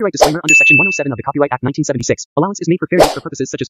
Copyright disclaimer under Section 107 of the Copyright Act 1976. Allowance is made for fair use for purposes such as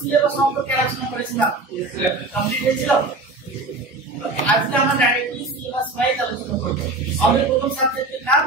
syllabus সম্পর্কে আলোচনা করেছিলাম। Complete হয়েছিল। আজকে আমরা directly syllabus wise আলোচনা করব। আমাদের প্রথম সাবজেক্টের নাম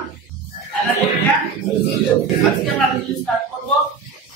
অ্যানাটমি এন্ড ফিজিওলজি। আজকে আমরা স্টার্ট করব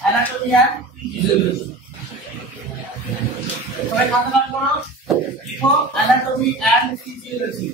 অ্যানাটমি এন্ড ফিজিওলজি। সবাই খাতা নাম করো, লিখো anatomy and physiology.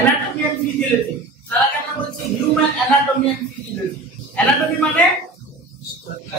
Anatomy and physiology. সারা আমরা বলছি human anatomy and physiology. Anatomy মানে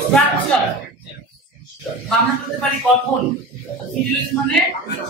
স্ট্রাকচার, আমরা বলতে পারি গঠন। ফিজিওলজি মানে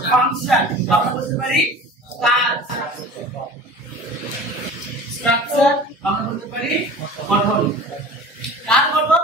ফাংশন, আমরা বলতে পারি কাজ। স্ট্রাকচার আমরা বলতে পারি গঠন। কার গঠন?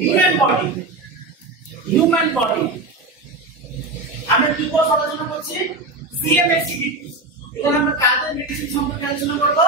Human body. হিউম্যান বডি আমরা কি কোর্স আলোচনা করছি? সিএমএসিডিটি। এখানে আমরা কাজের মেডিসিন সম্পর্কে আলোচনা করব,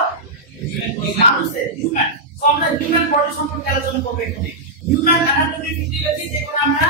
মানুষের হিউম্যান। সো আমরা হিউম্যান বডি সম্পর্কে আলোচনা করব। এখানে হিউম্যান অ্যানাটমি ফিজিওলজি, যেখানে আমরা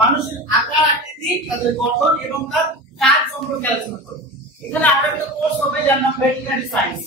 মানুষের আকার আকৃতি, তাদের গঠন এবং তার কাজ সম্পর্কে আলোচনা করব। এখানে আরেকটা কোর্স হবে যার নাম ভেটেরিনারি সায়েন্স।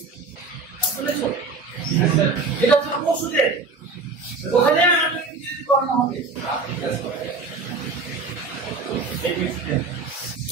বুঝছো? এটা হচ্ছে পশুদের, ওখানে অ্যানাটমি ফিজিওলজি পড়ানো হবে।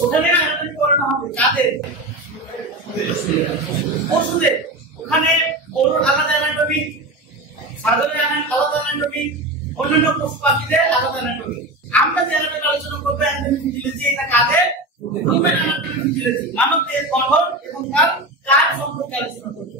ওখানে অ্যানাটমি পড়ানো হবে কাদের? পশুদের। ওখানে গরুর আলাদা অ্যানাটমি, ছাগলের আলাদা অ্যানাটমি, অন্যান্য পশু পাখিদের আলাদা অ্যানাটমি। আমরা যে অ্যানাটমি আলোচনা করব অ্যানাটমি ফিজিওলজি, এটা কাদের? হিউম্যান অ্যানাটমি ফিজিওলজি, মানবদেহের গঠন এবং তার কাজ সম্পর্কে আলোচনা করব।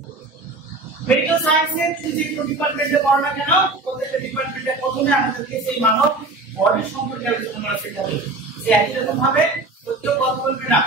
মেডিকেল সায়েন্সের যে কোনো ডিপার্টমেন্টে পড়ো না কেন, প্রত্যেকটা ডিপার্টমেন্টে প্রথমে আমাদেরকে সেই মানব বডি সম্পর্কে আলোচনা করা শেখাবে। যে একই রকম ভাবে প্রত্যেক কথা বলবে না।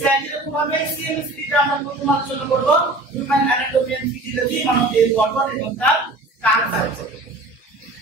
সেরকম ভাবে সিএমএসিডিটা আমরা প্রথম আলোচনা করব হিউম্যান অ্যানাটমি এন্ড ফিজিওলজি, মানবদেহের গঠন এবং তার কাজ।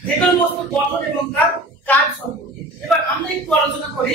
যেকোনো বস্তুর গঠন এবং তার কাজ সম্পর্কে এবার আমরা একটু আলোচনা করি।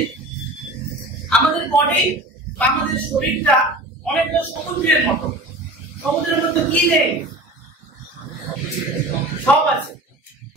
আমাদের বডি বা আমাদের শরীরটা অনেকটা সমুদ্রের মতো। সমুদ্রের মধ্যে কি নেই? সব আছে।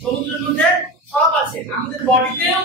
সমুদ্রের মধ্যে সব আছে, আমাদের বডিতেও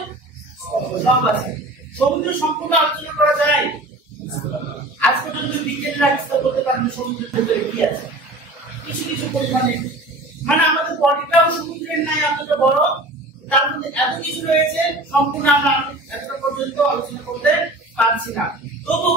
সব আছে। সমুদ্র সম্পর্কে আলোচনা করা যায়? আজ পর্যন্ত বিজ্ঞানীরা আবিষ্কার করতে পারেন সমুদ্রের ভেতরে কি আছে। কিছু কিছু পরিমাণে, মানে আমাদের বডিটাও সমুদ্রের নাই এতটা বড়, তার মধ্যে এত কিছু রয়েছে, সম্পূর্ণ আমরা এতটা পর্যন্ত আলোচনা করতে পারছি না। তবুও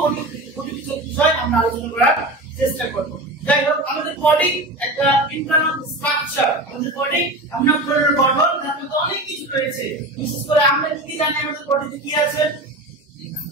কোনো কিছু বিষয় আমরা আলোচনা করার চেষ্টা করব। যাই হোক, আমাদের বডি একটা ইন্টারনাল স্ট্রাকচার। আমাদের বডি এমন এক ধরনের গঠন, তার মধ্যে অনেক কিছু রয়েছে। বিশেষ করে আমরা কি জানি আমাদের বডিতে কি আছে?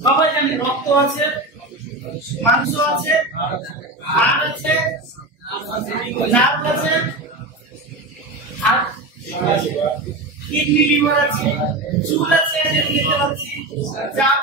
সবাই জানি রক্ত আছে, মাংস আছে, হাড় আছে, নার্ভ আছে, আর কিডনি, লিভার আছে, চুল আছে, দেখতে পাচ্ছি,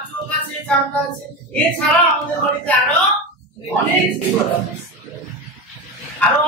চোখ আছে, চামড়া আছে। এছাড়া আমাদের বডিতে আরো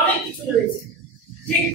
অনেক কিছু রয়েছে। ঠিক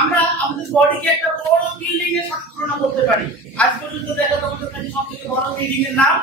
আমরা আমাদের বডিকে একটা বড় বিল্ডিং এর সাথে তুলনা করতে পারি। আজ পর্যন্ত দেখা তোমাদের কাছে সবথেকে বড় বিল্ডিং এর নাম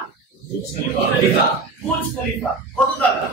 বুর্জ খলিফা। কত তলা?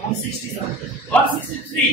163।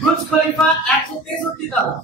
বুর্জ খলিফা 163 তলা।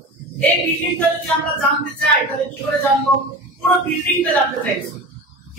এই বিল্ডিংটা যদি আমরা জানতে চাই তাহলে কি করে জানবো? পুরো বিল্ডিংটা জানতে চাইছি,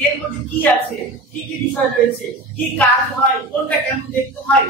এর মধ্যে কি আছে, কি কি বিষয় রয়েছে, কি কাজ হয়, কোনটা কেমন দেখতে হয়।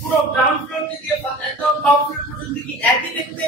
পুরো গ্রাউন্ড ফ্লোর থেকে একদম টপ ফ্লোর পর্যন্ত কি একই দেখতে?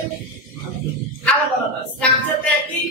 আলাদা আলাদা স্ট্রাকচারটা একই?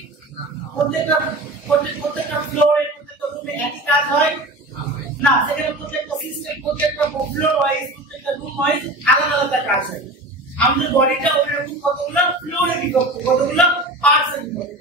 প্রত্যেকটা ফ্লোরে, প্রত্যেকটা রুমে একই কাজ হয় না। সেখানে প্রত্যেকটা সিস্টেম, প্রত্যেকটা ফ্লোর ওয়াইজ, প্রত্যেকটা রুম ওয়াইজ আলাদা আলাদা কাজ হয়। আমাদের বডিটা ওইরকম কতগুলো ফ্লোরে বিভক্ত, কতগুলো পার্টসে বিভক্ত।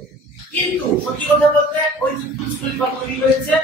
কিন্তু সত্যি কথা বলতে ওই যে বুর্জ খলিফা তৈরি হয়েছে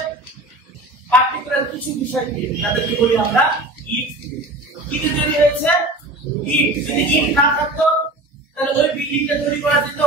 পার্টিকুলার কিছু বিষয় দিয়ে, তাদেরকে বলি আমরা ইট। কি দিয়ে তৈরি হয়েছে? ইট। যদি ইট না থাকতো তাহলে ওই বিল্ডিংটা তৈরি করা যেত?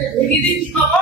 বিল্ডিংটাকে ভেঙে দিই কি পাবো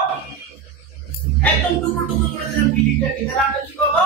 একদম টুকরো টুকরো করে দিলাম বিল্ডিংটাকে তাহলে আমরা কি পাবো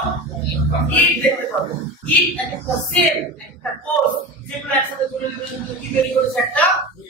ইট দেখতে পাবো ইট একটা সেল একটা কোষ যেগুলো একসাথে জুড়ে দিলে কি তৈরি করেছে একটা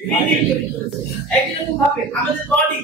বিল্ডিং তৈরি করেছে একই রকম ভাবে আমাদের বডি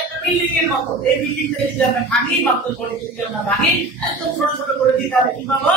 একটা বিল্ডিং এর মতো এই বিল্ডিংটা যদি আমরা ভাঙি আমাদের বডি যদি আমরা ভাঙি একদম ছোট ছোট করে দিই তাহলে কি পাবো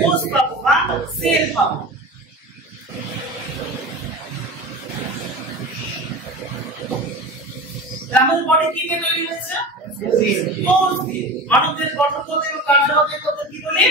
কোষ পাবো বা সেল পাবো আমাদের বডি কি দিয়ে তৈরি হয়েছে কোষ দিয়ে মানবদের গঠনগত এবং কার্যগত এককে কি বলি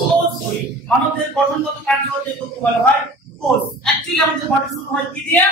কোষ বলি মানবদের গঠনগত কার্যগত এককে বলা হয় কোষ অ্যাকচুয়ালি আমাদের বডি শুরু হয় কি দিয়ে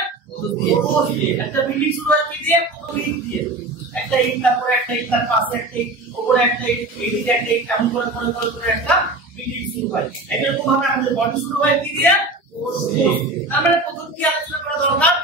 কোষ দিয়ে একটা বিল্ডিং শুরু হয় কি দিয়ে প্রথম ইট দিয়ে একটা ইট তারপরে একটা ইট তার পাশে একটা ইট উপরে একটা ইট এইদিকে একটা ইট এমন করে করে করে করে একটা বিল্ডিং শুরু হয় এরকম ভাবে আমাদের বডি শুরু হয় কি দিয়ে কোষ দিয়ে আমরা প্রথম কি আলোচনা করা দরকার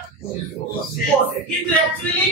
কোষ কিন্তু অ্যাকচুয়ালি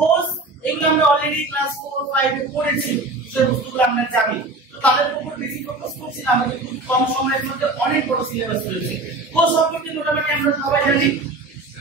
কোর্স এগুলো আমরা অলরেডি ক্লাস 4 5 এ পড়েছি সেই বস্তুগুলো আমরা জানি তো তাদের উপর বেশি ফোকাস করছি না আমাদের খুব কম সময়ের মধ্যে অনেক বড় সিলেবাস রয়েছে কোর্স সম্পর্কে মোটামুটি আমরা সবাই জানি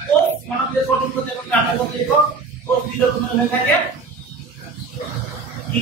কোর্স মানবদের গঠনগত এবং কাঠামোগত একক কোর্স দুই রকমের হয়ে থাকে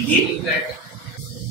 কি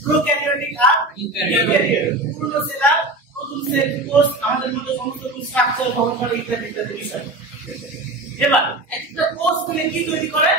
প্রোক্যারিওটিক আর ইউক্যারিওটিক পূর্ণ সেলার প্রথম সেল কোর্স আমাদের মধ্যে সমস্ত স্ট্রাকচার বহন করে ইত্যাদি ইত্যাদি বিষয় এবার একটা কোষ মিলে কি তৈরি করে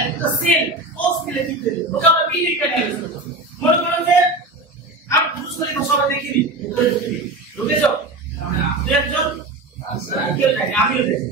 একটা সেল কোষ মিলে কি তৈরি করে ওটা আমরা বিল্ডিংটা নিয়ে আলোচনা করব মনে করো যে আমি পুরুষদের ভাষা দেখিনি ঢুকেছো একজন কেউ নাই আমিও দেখি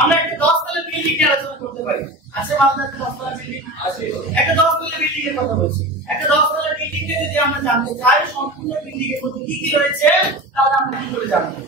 আমরা একটা 10 তলা বিল্ডিং নিয়ে আলোচনা করতে পারি আছে মালদা 10 তলা বিল্ডিং আছে একটা 10 তলা বিল্ডিং এর কথা বলছি একটা 10 তলা বিল্ডিং কে যদি আমরা জানতে চাই সম্পূর্ণ বিল্ডিং এর মধ্যে কি কি রয়েছে তাহলে আমরা কি করে জানবো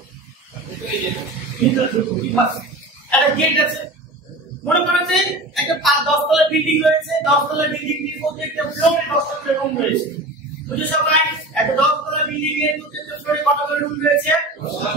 একটা গেট আছে মনে করো যে একটা 10 তলা বিল্ডিং রয়েছে 10 তলা বিল্ডিং এর প্রত্যেকটা ফ্লোরে 10টা করে রুম রয়েছে বুঝছো সবাই একটা 10 তলা বিল্ডিং এর প্রত্যেকটা ফ্লোরে কতটা করে রুম রয়েছে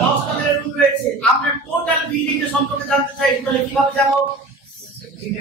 10টা করে রুম রয়েছে আমরা টোটাল বিল্ডিং এর সম্পর্কে জানতে চাই তাহলে কিভাবে জানবো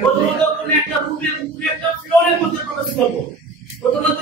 প্রথমত কোন একটা রুমের উপরে একটা ফ্লোরের মধ্যে প্রবেশ করব প্রথমত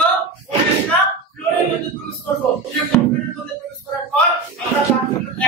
কোন একটা ফ্লোরের মধ্যে প্রবেশ করব একটা ফ্লোরের মধ্যে প্রবেশ করার পর আমরা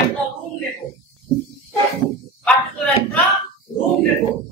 একটা রুম নেব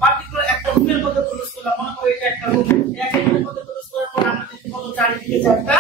পার্টিকুলার একটা রুমের মধ্যে প্রবেশ করলাম মনে করো এটা একটা রুম একটা রুমের মধ্যে প্রবেশ করার পর আমরা দেখতে পাবো চারিদিকে চারটা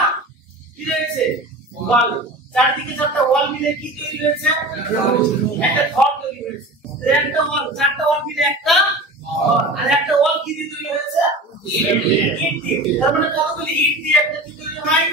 কি রয়েছে ওয়াল চারদিকে চারটা ওয়াল মিলে কি তৈরি হয়েছে একটা ঘর তৈরি হয়েছে একটা ওয়াল চারটা ওয়াল মিলে একটা আর একটা ওয়াল কি দিয়ে তৈরি হয়েছে ইট দিয়ে তার মানে কতগুলি ইট দিয়ে একটা কি তৈরি হয়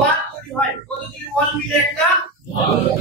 ওয়াল তৈরি হয় কতগুলি ওয়াল মিলে একটা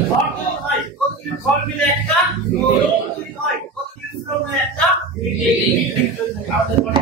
ঘর তৈরি হয় কতগুলি ঘর মিলে একটা ফ্লোর তৈরি হয় কতগুলি ফ্লোর মিলে একটা বিল্ডিং তৈরি হয় আমাদের বড়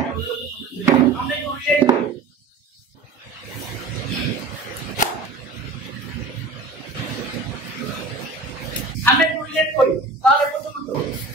আমরা একটু রিলেট করি তাহলে প্রথমত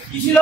কি ছিল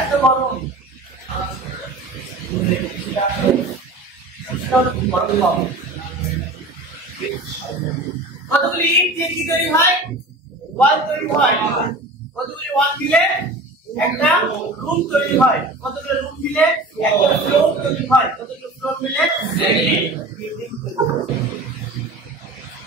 এত গরম কতগুলি ইট দিয়ে কি তৈরি হয় ওয়াল তৈরি হয় কতগুলি ওয়াল মিলে একটা রুম তৈরি হয় কতগুলো রুম মিলে একটা ফ্লোর তৈরি হয় কতগুলো ফ্লোর মিলে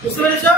বুঝতে পেরেছো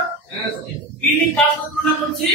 বিল্ডিং কার সাথে তুলনা করছি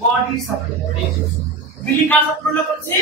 বডির সাথে বিল্ডিং কার সাথে তুলনা করছি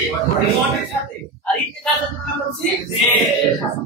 বডির সাথে আর ইট কার সাথে তুলনা করছি দেহের সাথে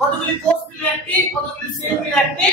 কতগুলি কোষ মিলে একটি কতগুলি সেল মিলে একটি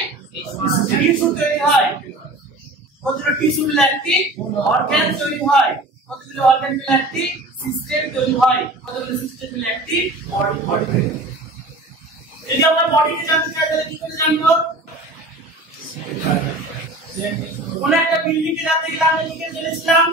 টিস্যু তৈরি হয় কতগুলি টিস্যু মিলে একটি অর্গান তৈরি হয় কতগুলি অর্গান মিলে একটি সিস্টেম তৈরি হয় কতগুলি সিস্টেম মিলে একটি বডি তৈরি হয় যদি আমরা বডিকে জানতে চাই তাহলে কি করে জানবো কোন একটা বিল্ডিং এ রাতে গেলাম লিখে চলেছিলাম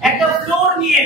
একটা ফ্লোর নিয়ে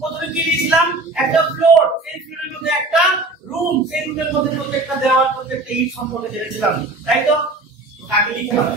প্রথমে কি লিখলাম একটা ফ্লোর সেই ফ্লোরের মধ্যে একটা রুম সেই রুমের মধ্যে প্রত্যেকটা দেওয়াল প্রত্যেকটা ইট সম্পর্কে জেনেছিলাম তাই তো আগে লিখে দাও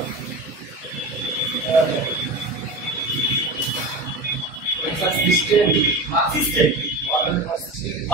system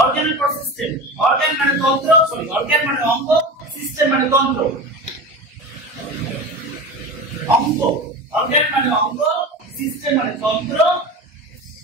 organ for system organ মানে তন্ত্র সরি অর্গান মানে অঙ্গ সিস্টেম মানে তন্ত্র অঙ্গ অর্গান মানে অঙ্গ সিস্টেম মানে তন্ত্র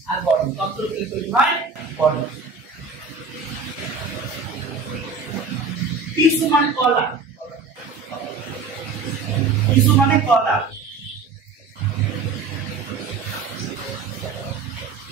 আর বডি তন্ত্র থেকে তৈরি হয় বডি টিস্যু মানে কলা টিস্যু মানে কলা।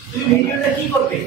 তুমি ভিডিওটা কি করবে?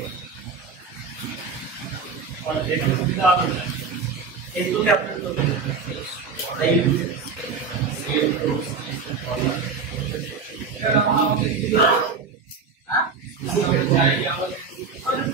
ফেসবুকে আপলোড করবে,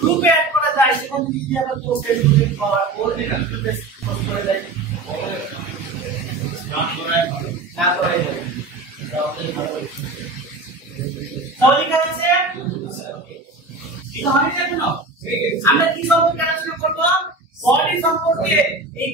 গ্রুপে অ্যাড করা যায়, সেখানে যদি আবার তো ফেসবুকে বলতে পোস্ট করে দেয় না করে তাহলে কি আছে? এটা হয় না কেন? আমরা কি সম্পর্কে আলোচনা করব? বডি সম্পর্কে। এই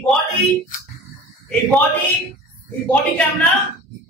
বডিকে আমরা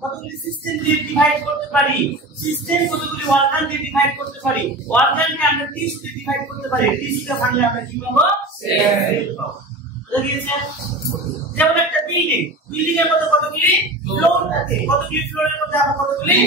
কতগুলি সিস্টেম দিয়ে ডিভাইড করতে পারি, সিস্টেম কতগুলি অর্গান দিয়ে ডিভাইড করতে পারি, অর্গানকে আমরা টিস্যু দিয়ে ডিভাইড করতে পারি, টিস্যুটা ভাঙলে আমরা কি পাবো? সেল পাবো। বুঝা গিয়েছে? যেমন একটা বিল্ডিং এর মধ্যে কতগুলি ফ্লোর থাকে, কতগুলি ফ্লোরের মধ্যে আবার কতগুলি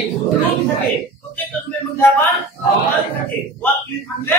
রুম থাকে, প্রত্যেকটা রুমের মধ্যে আবার ওয়াল থাকে, ওয়ালগুলি ভাঙলে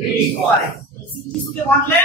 টিস্যু হয়, টিস্যুকে ভাঙলে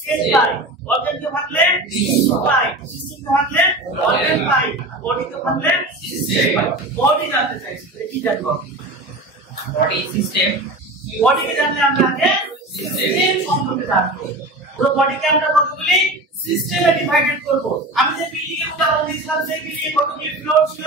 সেল পাই, অর্গানকে ভাঙলে টিস্যু পাই, সিস্টেমকে ভাঙলে অর্গান পাই, বডিকে ভাঙলে সিস্টেম পাই। বডি জানতে চাইছি, কি জানবো? Body system. বডিকে জানলে আমরা আগে সিস্টেম সম্পর্কে জানবো। পুরো বডিকে আমরা কতগুলি সিস্টেমে ডিভাইডেড করব। আমি যে বিল্ডিং এর উদাহরণ দিয়েছিলাম, সেই বিল্ডিং এ কতগুলি ফ্লোর ছিল?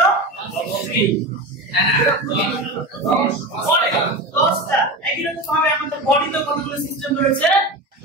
10টা। একই রকম ভাবে আমাদের বডিতে কতগুলি সিস্টেম রয়েছে?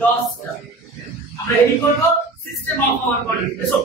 10টা। আমরা হেডিং করব সিস্টেম অফ আওয়ার বডি। এসো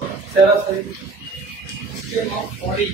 সিস্টেম অফ বডি।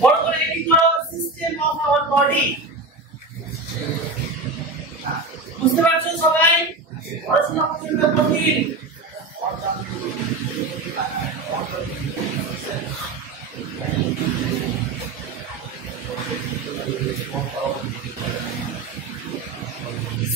বড় করে হেডিং করো সিস্টেম অফ আওয়ার বডি। বুঝতে পারছো সবাই? পড়াশোনা করতে কঠিন।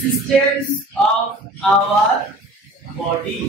Systems of our body.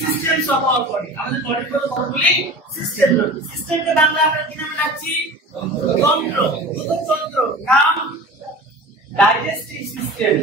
Systems of our body. আমাদের বডির মধ্যে কতগুলি সিস্টেম রয়েছে। সিস্টেমকে বাংলা আমরা কি নামে ডাকছি? তন্ত্র। প্রথম তন্ত্র নাম ডাইজেস্টিভ সিস্টেম।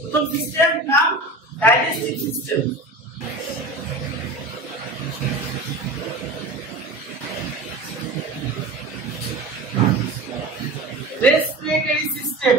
প্রথম সিস্টেম নাম digestive system. Respiratory system.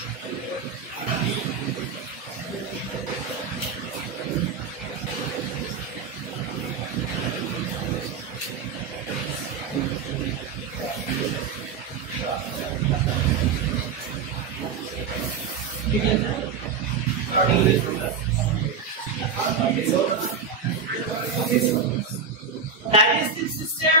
Digestive system,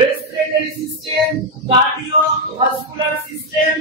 respiratory system, cardiovascular system,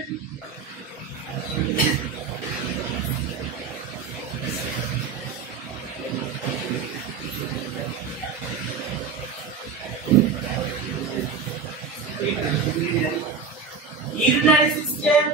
urinary system,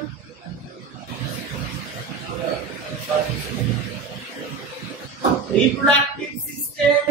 reproductive system,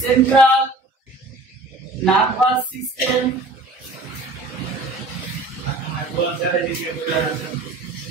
central nervous system,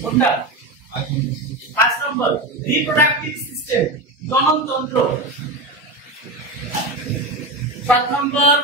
কোনটা? 5 নম্বর reproductive system, জননতন্ত্র। 7 নম্বর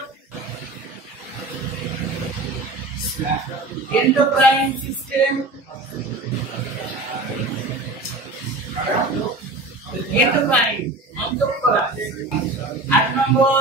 endocrine system, endocrine অন্তঃক্ষরা। 8 নম্বর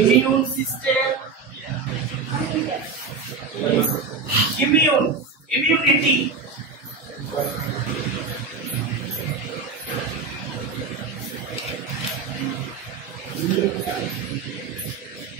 immune system, immunity।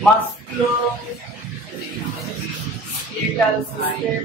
musculoskeletal system,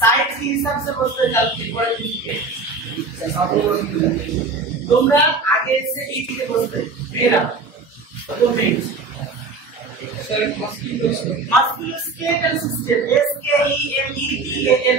size के हिसाब से बस चलती है। তোমরা আগে এসে এই দিকে বসবে মেয়েরা musculoskeletal system SKELETAL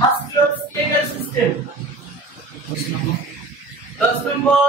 musculoskeletal system 10 number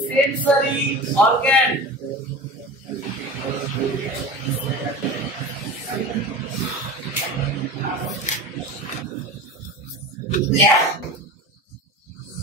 sensory organ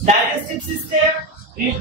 digestive system,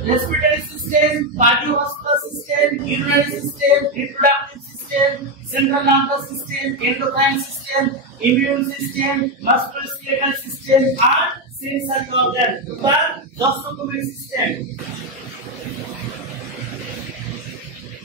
respiratory system, cardiovascular system, urinary system, reproductive system, central nervous system, endocrine system, immune system, musculoskeletal system, and sensory organ. Total 10 রকমের system.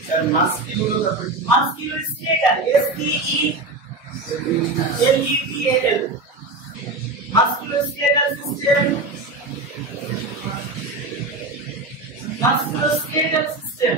Sir, musculoskeletal SKELETAL musculoskeletal system. Musculoskeletal system.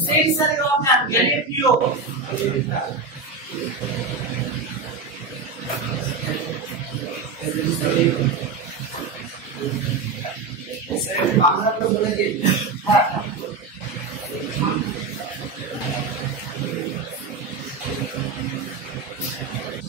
Sensory organ, ganglion. Bangla তো বলে দিই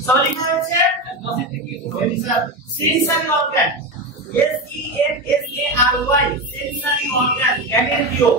সবাই লিখা হয়েছে sensory organ SENSARY sensory organ ganglion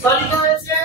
সবাই লিখা হয়েছে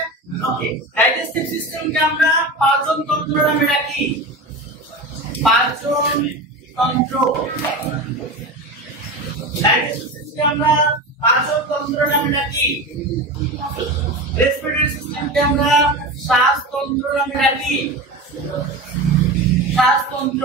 ওকে ডাইজেস্টিভ সিস্টেম কে আমরা পাচন তন্ত্র নামে রাখি পাচন তন্ত্র ডাইজেস্টিভ সিস্টেম আমরা পাচন তন্ত্র নামে রাখি রেসপিরেটরি সিস্টেম কে আমরা শ্বাসতন্ত্র নামে রাখি শ্বাসতন্ত্র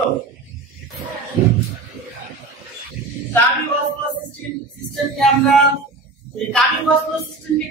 কার্ডিওভাস্কুলার সিস্টেম কে আমরা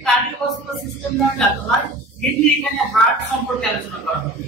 কার্ডিওভাস্কুলার সিস্টেম নামে ডাকা হয় মেইনলি এখানে হার্ট সম্পর্কে আলোচনা করা হবে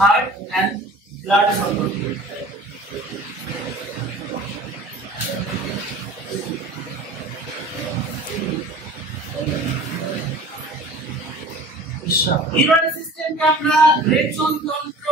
হার্ট এন্ড ব্লাড সম্পর্কে ইউরিনারি সিস্টেম কে আমরা রেচন তন্ত্র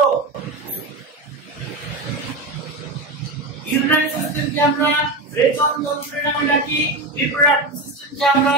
ইউরিনারি সিস্টেম কে আমরা রেচন তন্ত্র নামে ডাকি রিপ্রোডাক্টিভ সিস্টেম কে আমরা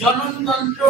জনন তন্ত্র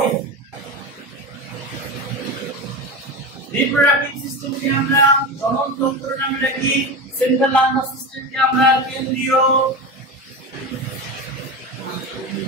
রিপ্রোডাক্টিভ সিস্টেম কে আমরা জনন তন্ত্র নামে ডাকি সেন্ট্রাল নার্ভাস সিস্টেম কে আমরা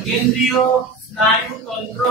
কেন্দ্রীয় স্নায়ুতন্ত্র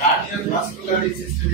কার্ডিওভাস্কুলার সিস্টেম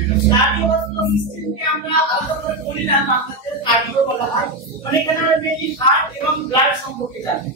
কে আমরা আলাদা করে বলি না আমাদের কার্ডিও বলা হয় মানে এখানে আমরা মেইনলি হার্ট এবং ব্লাড সম্পর্কে জানি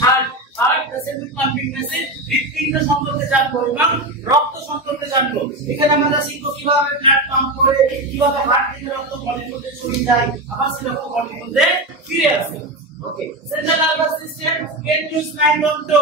হার্ট প্রেসেন্ট পাম্পিং মেশিন হৃৎপিণ্ড সম্পর্কে জানবো এবং রক্ত সম্পর্কে জানবো এখানে আমরা শিখবো কিভাবে ব্লাড পাম্প করে কিভাবে হার্ট থেকে রক্ত বডির মধ্যে ছড়িয়ে যায় আবার সে রক্ত বডির মধ্যে ফিরে আসে ওকে সেন্ট্রাল নার্ভাস সিস্টেম কেন্দ্রীয় স্নায়ুতন্ত্র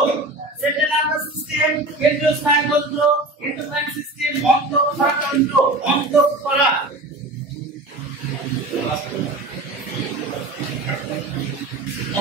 সেন্ট্রাল নার্ভাস সিস্টেম কেন্দ্রীয় স্নায়ুতন্ত্র এন্ডোক্রাইন সিস্টেম অন্তঃক্ষরাতন্ত্র অন্তঃক্ষরা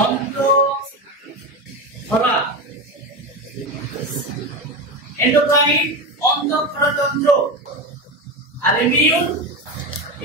অন্তঃক্ষরা এন্ডোক্রাইন অন্তঃক্ষরাতন্ত্র আর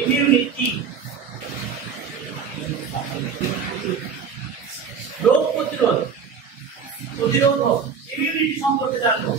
ইমিউনিটি রোগ প্রতিরোধক ইমিউনিটি সম্পর্কে জানবো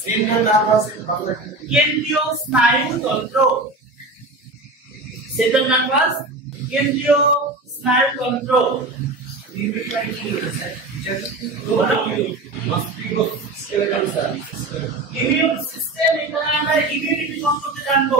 সেন্ট্রাল নার্ভাস বাংলা কেন্দ্রীয় স্নায়ুতন্ত্র সেন্ট্রাল নার্ভাস কেন্দ্রীয় স্নায়ুতন্ত্র ইমিউন সিস্টেম এখানে আমরা ইমিউনিটি সম্পর্কে জানবো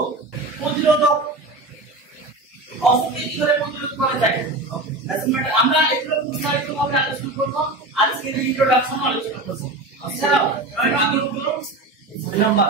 প্রতিরোধক অসুখকে কি করে প্রতিরোধ করা যায় আমরা এগুলো বিস্তারিতভাবে আলোচনা করবো আজকের ইন্ট্রোডাকশন আলোচনা করবো এছাড়াও 9 নম্বর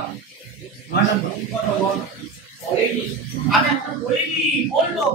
আমি এখন বলিনি বলবো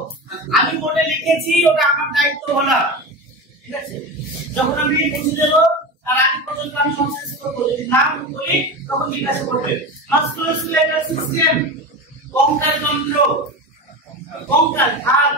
আমি বোর্ডে লিখেছি ওটা আমার দায়িত্ব বলা ঠিক আছে যখন আমি বুঝে দেবো তার আগে পর্যন্ত আমি সংশ্লেষ করবো যদি না বলি তখন জিজ্ঞাসা করবে মাস্কুলোস্কেলেটাল সিস্টেম কঙ্কাল তন্ত্র কঙ্কাল হাড়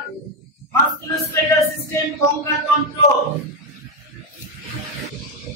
মাস্কুলোস্কেলেটাল সিস্টেম কঙ্কালতন্ত্র,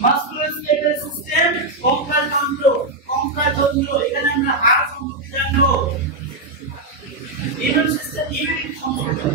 মাস্কুলোস্কেলেটাল সিস্টেম কঙ্কালতন্ত্র, কঙ্কালতন্ত্র এখানে আমরা হাড় সম্পর্কে জানবো, ইমিউন সিস্টেম ইমিউনিটি সম্পর্কে,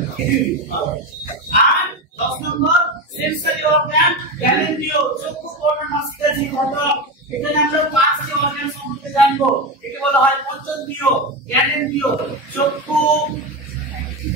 আর 10 নম্বর সেন্সরি অর্গান জ্ঞানেন্দ্রিয়, চক্ষু কর্ণ নাসিকা জিহ্বা ঘটক, এখানে আমরা 5টি অর্গান সম্পর্কে জানবো। একে বলা হয় পঞ্চেন্দ্রিয়, জ্ঞানেন্দ্রিয়, চক্ষু,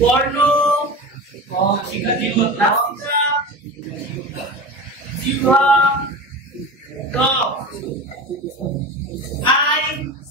বর্ণ, নাসিকা, জিহ্বা, ত্বক, eye,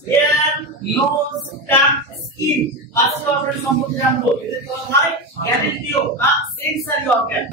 hair, nose, tongue, skin, 5টি অর্গান সম্পর্কে জানবো। এদের বলা হয় জ্ঞানেন্দ্রিয় বা সেন্সরি অর্গান,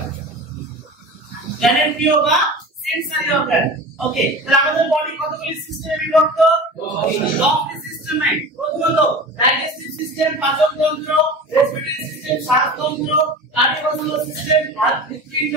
জ্ঞানেন্দ্রিয় বা সেন্সরি অর্গান। ওকে, তাহলে আমাদের বডি কতগুলি সিস্টেমে বিভক্ত? 10টি সিস্টেমে। প্রথমত ডাইজেস্টিভ সিস্টেম, পাচনতন্ত্র, রেসপিরেটরি সিস্টেম, শ্বাসতন্ত্র, কার্ডিওভাস্কুলার সিস্টেম, হৃৎপিণ্ড,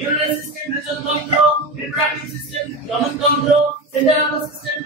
ইউরিনারি সিস্টেম, হৃদযন্ত্র, রিপ্রোডাক্টিভ সিস্টেম, জননতন্ত্র, সেন্ট্রাল নার্ভাস সিস্টেম,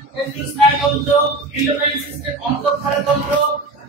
স্নায়ুতন্ত্র, এন্ডোক্রাইন সিস্টেম, অন্তঃক্ষারতন্ত্র,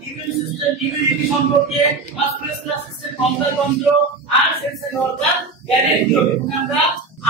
ইমিউন সিস্টেম ইমিউনিটি সম্পর্কে, মাস্কুলার সিস্টেম কঙ্কালতন্ত্র, আর সেন্সরি অর্গান জ্ঞানেন্দ্রিয়। এখানে আমরা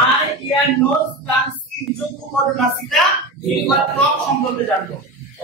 eye, ear, nose, tongue, skin, চক্ষু, কর্ণ নাসিকা জিহ্বা ত্বক সম্পর্কে জানবো।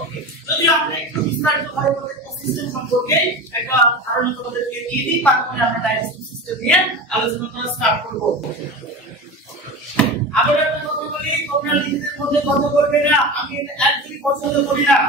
ওকে, যদি আমরা একটু বিস্তারিতভাবে প্রত্যেকটা সিস্টেম সম্পর্কে একটা ধারণা তোমাদেরকে দিয়ে দিই, তারপরে আমরা ডাইজেস্টিভ সিস্টেম নিয়ে আলোচনা করা স্টার্ট করব। আবার একটা কথা বলি, তোমরা নিজেদের মধ্যে কথা বলবে না, আমি এটা একদমই পছন্দ করি না।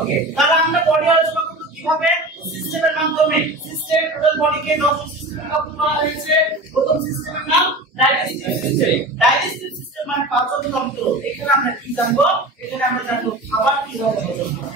ওকে, তাহলে আমরা বডি আলোচনা করব কিভাবে? সিস্টেমের মাধ্যমে। সিস্টেম টোটাল বডিকে 10টি সিস্টেমে ভাগ করা হয়েছে। প্রথম সিস্টেমের নাম ডাইজেস্টিভ সিস্টেম। ডাইজেস্টিভ সিস্টেম মানে পাচনতন্ত্র। এখানে আমরা কি জানবো? এখানে আমরা জানবো খাবার কিভাবে হজম হয়।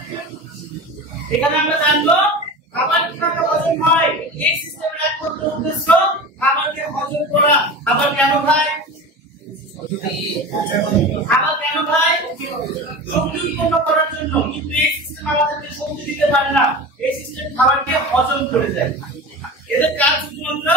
এখানে আমরা জানবো খাবার কিভাবে হজম হয়। এই সিস্টেমের একমাত্র উদ্দেশ্য খাবারকে হজম করা। খাবার কেন খায়? খাবার কেন খায়? শক্তি উৎপন্ন করার জন্য। কিন্তু এই সিস্টেম আমাদেরকে শক্তি দিতে পারে না, এই সিস্টেম খাবারকে হজম করে দেয়। এদের কাজ শুধুমাত্র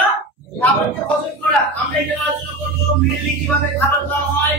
খাবারকে হজম করা। আমরা এখানে আলোচনা করবো মেনলি কিভাবে খাবার খাওয়া হয়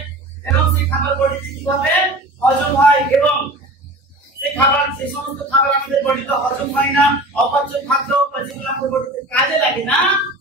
এবং সেই খাবার বডিতে কিভাবে হজম হয়, এবং সেই খাবার, সেই সমস্ত খাবার আমাদের বডিতে হজম হয় না, অপাচ্য খাদ্য বা যেগুলো আমাদের বডিতে কাজে লাগে না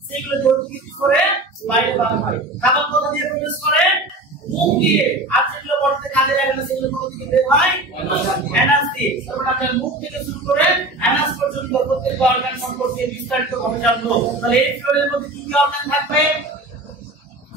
সেগুলো কি করে বাইরে বার হয়। খাবার কোথা দিয়ে প্রবেশ করে? মুখ দিয়ে। আর যেগুলো বডিতে কাজে লাগে না সেগুলো কোথা থেকে বের হয়? অ্যানাস দিয়ে। তারপরে আমরা মুখ থেকে শুরু করে অ্যানাস পর্যন্ত প্রত্যেকটা অর্গান সম্পর্কে বিস্তারিতভাবে জানবো। তাহলে এই ফ্লোরের মধ্যে কি কি অর্গান থাকবে?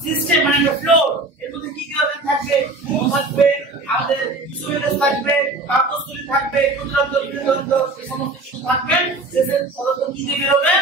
সিস্টেম মানে ফ্লোর, এর মধ্যে কি কি অর্গান থাকবে? মুখ থাকবে, আমাদের ইসোফেগাস থাকবে, পাকস্থলী থাকবে, ক্ষুদ্রান্ত, বৃহদান্ত, এই সমস্ত কিছু থাকবে। শেষে সাধারণত কি দিয়ে বেরোবে?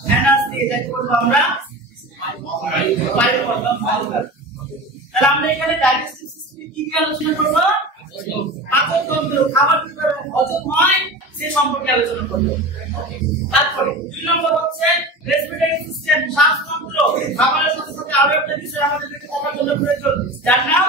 অ্যানাস দিয়ে, যাকে বলবো আমরা পাইলোমাস। তাহলে আমরা এখানে ডাইজেস্টিভ সিস্টেমে কি কি আলোচনা করব? পাচনতন্ত্র, খাবার কিভাবে হজম হয় সে সম্পর্কে আলোচনা করব। তারপরে 2 নম্বর হচ্ছে রেসপিরেটরি সিস্টেম, শ্বাসতন্ত্র। খাবারের সাথে সাথে আরো একটা বিষয় আমাদের দেখতে থাকার জন্য প্রয়োজন, যার নাম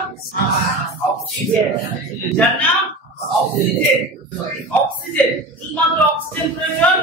অক্সিজেন। যার নাম অক্সিজেন। অক্সিজেন, শুধুমাত্র অক্সিজেন প্রয়োজন,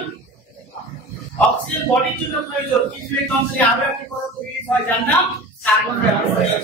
অক্সিজেন বডির জন্য প্রয়োজন, কিন্তু এই তন্ত্রে আরো একটা পদার্থ রিলিজ হয় যার নাম কার্বন ডাই অক্সাইড।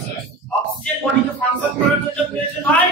অক্সিজেন বডিতে ফাংশন করার জন্য প্রয়োজন হয়,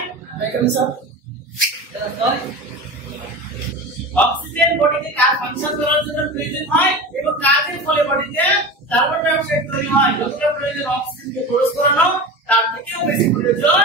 অক্সিজেন বডিতে কাজ ফাংশন করার জন্য প্রয়োজন হয়, এবং কাজের ফলে বডিতে কার্বন ডাই অক্সাইড তৈরি হয়। যতটা প্রয়োজন অক্সিজেনকে প্রবেশ করানো, তার থেকেও বেশি প্রয়োজন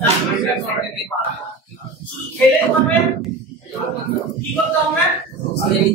কার্বন ডাই অক্সাইডকে বাড়ানো। শুধু খেলে হবে, কি করতে হবে?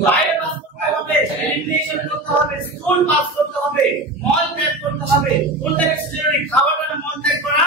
বাইরে পাস করতে হবে, এলিমিনেশন করতে হবে, স্টুল পাস করতে হবে, মল ত্যাগ করতে হবে। কোনটা বেশি জরুরি, খাওয়াটা না মল ত্যাগ করা?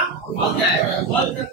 মল ত্যাগ।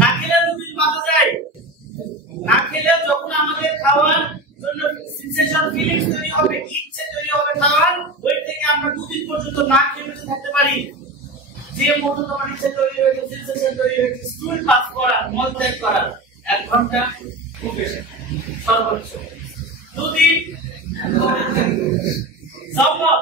না খেলে রুটিন বাঁধা যায়। না খেলে যখন আমাদের খাওয়ার জন্য সেন্সেশন ফিলিংস তৈরি হবে, ইচ্ছে তৈরি হবে খাওয়ার, ওই থেকে আমরা 2 দিন পর্যন্ত না খেয়ে বেঁচে থাকতে পারি। যে মতো তোমার ইচ্ছে তৈরি হয়েছে, সেন্সেশন তৈরি হয়েছে, স্টুল পাস করা, মল ত্যাগ করা 1 ঘন্টা খুব বেশি, সর্বোচ্চ 2 দিন সম্ভব।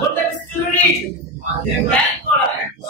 কোনটা বেশি জরুরি? ত্যাগ করা,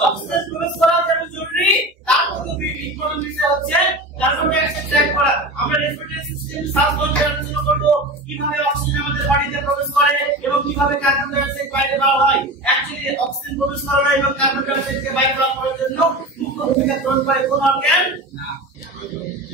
অক্সিজেন প্রবেশ করা যেমন জরুরি, তার থেকে ইম্পর্টেন্ট বিষয় হচ্ছে কার্বন ডাই অক্সাইড ত্যাগ করা। আমরা রেসপিরেটরি সিস্টেম শ্বাসতন্ত্রে আলোচনা করব কিভাবে অক্সিজেন আমাদের বডিতে প্রবেশ করে এবং কিভাবে কার্বন ডাই অক্সাইড বাইরে বার হয়। অ্যাকচুয়ালি অক্সিজেন প্রবেশ করানো এবং কার্বন ডাই অক্সাইডকে বাইরে বার করার জন্য মুখ্য ভূমিকা গ্রহণ করে কোন অর্গান?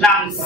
লাংস।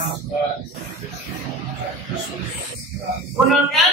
কোন অর্গান?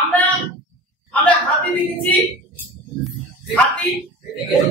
আমরা আমরা হাতি দেখেছি, হাতি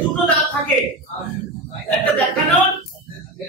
দুটো দাঁত থাকে, একটা দেখানোর,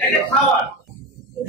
একটা খাওয়ার।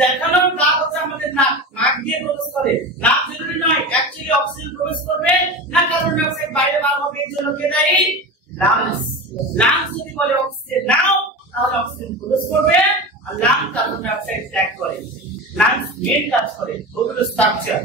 দেখানোর দাঁত হচ্ছে আমাদের নাক, নাক দিয়ে প্রবেশ করে। নাক জরুরি নয়, অ্যাকচুয়ালি অক্সিজেন প্রবেশ করবে না কার্বন ডাই অক্সাইড বাইরে বার হবে, এর জন্য কে দায়ী? লাংস। লাংস যদি বলে অক্সিজেন নাও, তাহলে অক্সিজেন প্রবেশ করবে আর লাং কার্বন ডাই অক্সাইড ত্যাগ করে। লাংস মেন কাজ করে, ওগুলো স্ট্রাকচার,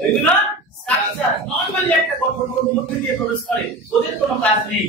ওইগুলো স্ট্রাকচার নরমালি একটা গঠনের মধ্যে দিয়ে প্রবেশ করে, ওদের কোনো কাজ নেই,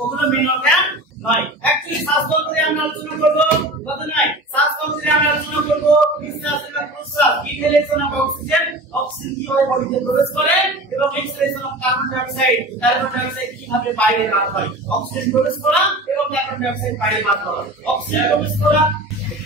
ওগুলো মেন অর্গান নয়। অ্যাকচুয়ালি শ্বাসতন্ত্রে আমরা আলোচনা করব, কথা নয়, শ্বাসতন্ত্রে আমরা আলোচনা করব নিঃশ্বাস এবং প্রশ্বাস, ইনহেলেশন অফ অক্সিজেন, অক্সিজেন কিভাবে বডিতে প্রবেশ করে, এবং exhalation of carbon dioxide, carbon dioxide কিভাবে বাইরে বার হয়। অক্সিজেন প্রবেশ করা এবং কার্বন ডাই অক্সাইড বাইরে বার করা। অক্সিজেন প্রবেশ করা,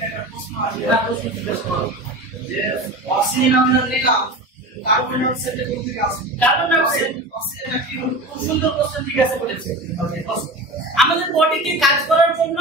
একটা প্রশ্ন আসে, এটা প্রশ্ন জিজ্ঞেস করো যে অক্সিজেন আমরা নিলাম, কার্বন ডাই অক্সাইড কোথা থেকে আসে? কার্বন ডাই অক্সাইড অক্সিজেন কি? খুব সুন্দর কোশ্চেন জিজ্ঞাসা করেছে। আমাদের বডিকে কাজ করার জন্য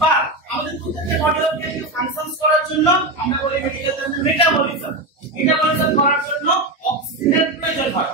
বা আমাদের প্রত্যেকটা বডি অর্গানকে ফাংশনস করার জন্য আমরা বলি মেডিকেল টার্মে মেটাবলিজম। মেটাবলিজম করার জন্য অক্সিজেনের প্রয়োজন হয়,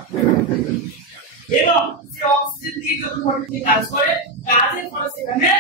এবং সেই অক্সিজেন দিয়ে যখন বডিতে কাজ করে, কাজের ফলে সেখানে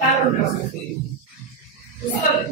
কার্বন ডাই অক্সাইড তৈরি হয়। বুঝতে পারলে?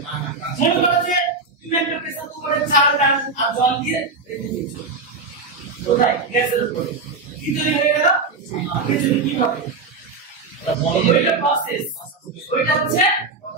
মনে করো যে তুমি একটা প্রেসার কুকারে চাল ডাল আর জল দিয়ে রেখে দিয়েছো, কোথায়? গ্যাসের উপরে। কি তৈরি হয়ে গেল? খিচুড়ি। কিভাবে? ওইটা প্রসেস, ওইটা হচ্ছে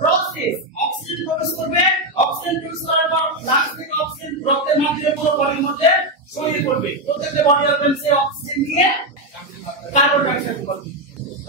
প্রসেস। অক্সিজেন প্রবেশ করবে, অক্সিজেন প্রবেশ করার পর লাংস থেকে অক্সিজেন রক্তের মাধ্যমে পুরো বডির মধ্যে ছড়িয়ে পড়বে। প্রত্যেকটা বডি অর্গান সে অক্সিজেন নিয়ে কার্বন ডাই অক্সাইড তৈরি।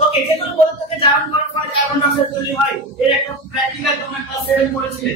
ওকে, যে কোনো পদার্থকে জারণ করার পরে কার্বন ডাই অক্সাইড তৈরি হয়। এর একটা প্র্যাকটিক্যাল তোমরা ক্লাস 7 পড়েছিলে,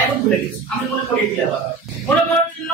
এখন ভুলে গেছো, আমি মনে করিয়ে দিই আবার। মনে করার জন্য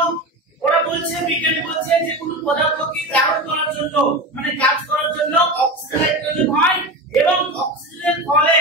ওরা বলছে, বিজ্ঞানী বলছে যে কোনো পদার্থকে জারণ করার জন্য, মানে কাজ করার জন্য অক্সিজেনের প্রয়োজন হয়, এবং অক্সিজেনের ফলে,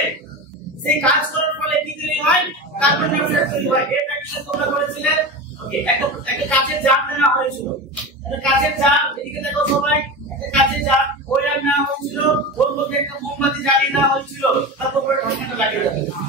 সেই কাজ করার ফলে কি তৈরি হয়? কার্বন ডাই অক্সাইড তৈরি হয়। এই প্র্যাকটিস তোমরা করেছিলে। ওকে, একটা কাঁচের জার নেওয়া হয়েছিল, একটা কাঁচের জার, এদিকে দেখো সবাই, একটা কাঁচের জার ওইটা নেওয়া হয়েছিল, ওর মধ্যে একটা মোমবাতি জ্বালিয়ে দেওয়া হয়েছিল, তারপর উপরে ঢাকনাটা লাগিয়ে দেওয়া হয়েছিল।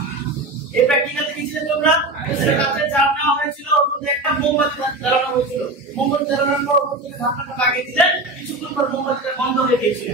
এই প্র্যাকটিক্যাল দেখেছিলে তোমরা? সেটা কাঁচের জার নেওয়া হয়েছিল, ওর মধ্যে একটা মোমবাতি জ্বালানো হয়েছিল, মোমবাতি জ্বালানোর পর উপর থেকে ঢাকনাটা লাগিয়ে দিলেন, কিছুক্ষণ পর মোমবাতিটা বন্ধ হয়ে গিয়েছিল।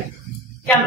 কেন?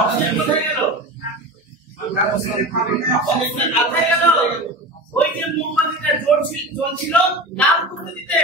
অক্সিজেন কোথায় গেল? অক্সিজেন কোথায় গেল? ওই যে মোমবাতিটা জ্বলছিল লাল পদ্ধতিতে,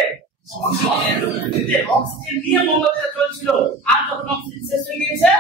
অক্সিজেন নিয়ে মোমবাতিটা চলছিল, আর যখন অক্সিজেন শেষ হয়ে গিয়েছে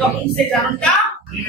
তখন সেই জারণটা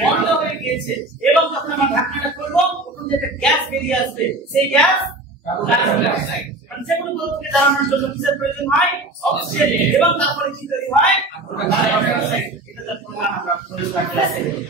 বন্ধ হয়ে গিয়েছে, এবং যখন আমরা ঢাকনাটা খুলবো তখন যেটা গ্যাস বেরিয়ে আসবে, সেই গ্যাস কার্বন ডাই অক্সাইড। যে কোনো পদার্থকে জ্বালানোর জন্য কিসের প্রয়োজন হয়? অক্সিজেন, এবং তারপরে কি তৈরি হয়? Carbon die oxide. এটা তার প্রমাণ আমরা ক্লাসে দেখব।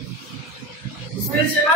বুঝতে পেরেছেন?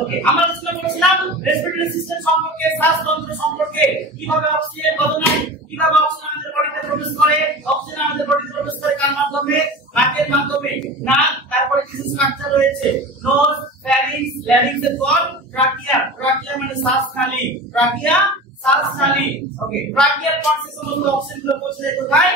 ওকে, আমরা আলোচনা করেছিলাম রেসপিরেটরি সিস্টেম সম্পর্কে, শ্বাসতন্ত্র সম্পর্কে, কিভাবে অক্সিজেন বদল হয়, কিভাবে অক্সিজেন আমাদের বডিতে প্রবেশ করে। অক্সিজেন আমাদের বডিতে প্রবেশ করে কার মাধ্যমে? নাকের মাধ্যমে। নাক, তারপরে কিছু স্ট্রাকচার রয়েছে, নোজ, ফ্যারিংস, ল্যারিংস এর পর ট্রাকিয়া। ট্রাকিয়া মানে শ্বাসনালী, ট্রাকিয়া শ্বাসনালী। ওকে, ট্রাকিয়ার পর সে সমস্ত অক্সিজেন গুলো পৌঁছে যায় কোথায়?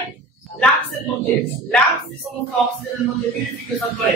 লাংস এর মধ্যে। লাংস এই সমস্ত অক্সিজেনের মধ্যে পিউরিফিকেশন করে,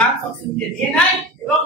লাংস অক্সিজেনকে নিয়ে নেয়, এবং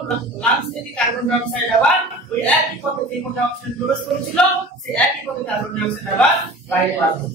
লাংস থেকে কার্বন ডাই অক্সাইড আবার ওই একই পথে যে পথে অক্সিজেন প্রবেশ করেছিল, সেই একই পথে কার্বন ডাই অক্সাইড আবার বাইরে বার হয়।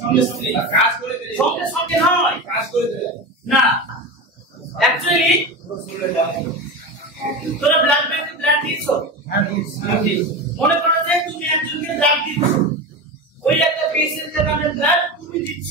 সঙ্গে সঙ্গে কাজ করে দিলে, সঙ্গে সঙ্গে নয়, কাজ করে দিলে না। অ্যাকচুয়ালি তোরা ব্লাড ব্যাংকে ব্লাড দিয়েছো, মনে করো যে তুমি একজনকে ব্লাড দিচ্ছ, ওই একটা পেশেন্টের নামে ব্লাড তুমি দিচ্ছ,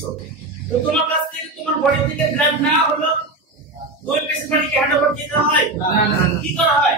তো তোমার কাছ থেকে তোমার বডি থেকে ব্লাড না হলো, ওই পেশেন্ট বাড়িকে হ্যান্ড ওভার দিয়ে দেওয়া হয় না? কি করা হয়?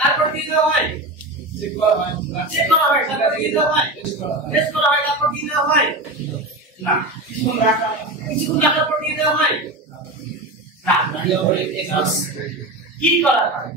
তারপর দিয়ে দেওয়া হয়, চেক করা হয়, তারপর দিয়ে দেওয়া হয়, টেস্ট করা হয়, তারপর দিয়ে দেওয়া হয় না? কিছুক্ষণ রাখার পর দিয়ে দেওয়া হয় না? কি করা হয়?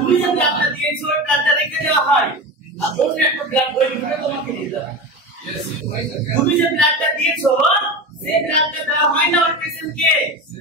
তুমি যে ব্লাডটা দিয়েছো, ওই ব্লাডটা রেখে দেওয়া হয়, আর অন্য একটা ব্লাড ওই ভিতরে তোমাকে দিয়ে দেওয়া হয়। তুমি যে ব্লাডটা দিয়েছো, সেই ব্লাডটা দেওয়া হয় না ওই পেশেন্টকে,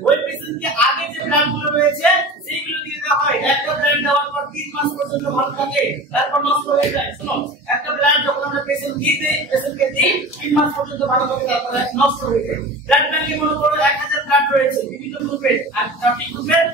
ওই পেশেন্টকে আগে যে ব্লাড গুলো রয়েছে সেইগুলো দিয়ে দেওয়া হয়। একটা ব্লাড দেওয়ার পর 3 মাস পর্যন্ত ভালো থাকে, তারপর নষ্ট হয়ে যায়। শুনো, একটা ব্লাড যখন আমরা পেশেন্টকে দিই 3 মাস পর্যন্ত ভালো থাকে, তারপর নষ্ট হয়ে যায়। ব্লাড ব্যাংকে মনে করো 1000 ব্লাড রয়েছে বিভিন্ন গ্রুপের, 30 গ্রুপের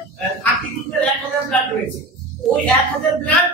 1000 ব্লাড রয়েছে। ওই 1000 ব্লাড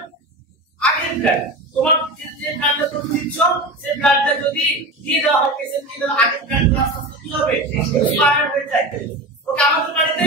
ব্লাড তোমার যে ব্লাডটা তুমি দিচ্ছ সেই ব্লাডটা যদি দিয়ে দেওয়া হয় পেশেন্ট দিয়ে দেওয়া আগে ব্লাড আস্তে আস্তে কি হবে এক্সপায়ার হয়ে যায়। ওকে আমাদের বাড়িতে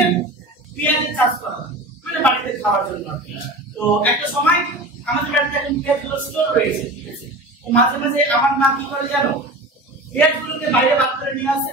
পেঁয়াজের চাষ করা হয় মানে বাড়িতে খাওয়ার জন্য। তো একটা সময় আমাদের বাড়িতে এখন পেঁয়াজগুলো স্টোর রয়েছে, ঠিক আছে। তো মাঝে মাঝে আমার মা কি করে জানো, পেঁয়াজগুলোকে বাইরে বার করে নিয়ে আসে,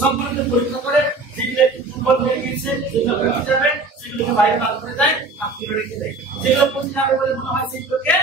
সবগুলোকে পরীক্ষা করে যেগুলো একটু দুর্বল হয়ে গেছে যেগুলো পচে যাবে সেগুলোকে বাইরে বার করে দেয়, আপনি রেখে দেয়। যেগুলো পচে যাবে বলে মনে হয় সেগুলোকে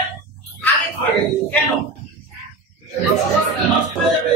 আগে খাওয়া যায়। কেন? নষ্ট হয়ে যাবে।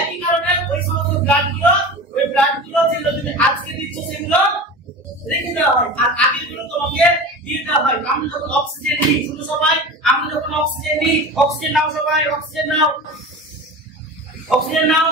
একই কারণে ওই সমস্ত ব্লাডগুলো যেগুলো তুমি আজকে দিচ্ছ সেগুলো রেখে দেওয়া হয় আর আগেরগুলো তোমাকে দিয়ে দেওয়া হয়। আমরা যখন অক্সিজেন নিই, শুধু সবাই আমরা যখন অক্সিজেন নিই, অক্সিজেন নাও সবাই, অক্সিজেন নাও, অক্সিজেন নাও,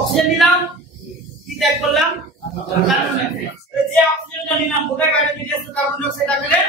অক্সিজেন নিলাম, কি ত্যাগ করলাম? Carbon die oxide. যে অক্সিজেনটা নিলাম ওটা বাইরে বেরিয়ে আসছে কার্বন ডাই অক্সাইড আকারে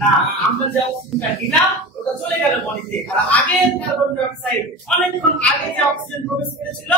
না, আমরা যে অক্সিজেনটা নিলাম ওটা চলে গেল বডিতে। আর আগে কার্বন ডাই অক্সাইড অনেকক্ষণ আগে যে অক্সিজেন প্রবেশ করেছিল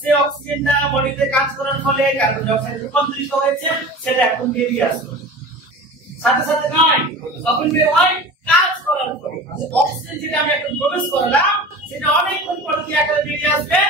সেই অক্সিজেনটা বডিতে কাজ করার ফলে কার্বন ডাই অক্সাইড রূপান্তরিত হয়েছে, সেটা এখন বেরিয়ে আসলো। সাথে সাথে নয়, তখন বের হয় কাজ করার পরে। অক্সিজেন যেটা আমি এখন প্রবেশ করলাম সেটা অনেকক্ষণ পরে কি আকারে বেরিয়ে আসবে,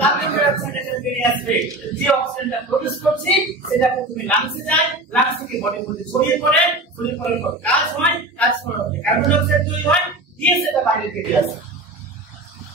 কার্বন ডাই অক্সাইড আকারে বেরিয়ে আসবে। যে অক্সিজেনটা প্রবেশ করছি সেটা প্রথমে লাংসে যায়, লাংস থেকে বডির মধ্যে ছড়িয়ে পড়ে, ছড়িয়ে পড়ার পর কাজ হয়, কাজ করার পরে কার্বন ডাই অক্সাইড তৈরি হয়, দিয়ে সেটা বাইরে বেরিয়ে আসে।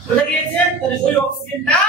বুঝে গিয়েছে? তাহলে ওই অক্সিজেনটা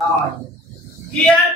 নয়। ক্লিয়ার?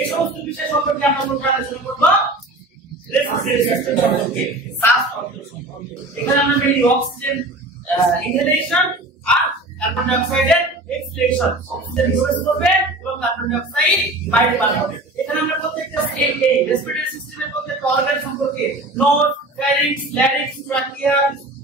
এই সমস্ত বিষয় সম্পর্কে আমরা আলোচনা করব রেসপিরেটরি সিস্টেম সম্পর্কে, শ্বাসতন্ত্র সম্পর্কে। এখানে আমরা মেইনলি অক্সিজেন ইনহেলেশন আর কার্বন ডাই অক্সাইডের এক্সপিরেশন, অক্সিজেন প্রবেশ করবে এবং কার্বন ডাই অক্সাইড বাইরে বার হবে। এখানে আমরা প্রত্যেকটা এই রেসপিরেটরি সিস্টেমের প্রত্যেকটা অর্গান সম্পর্কে নোজ, ফ্যারিংস, ল্যারিংস, ট্রাকিয়া,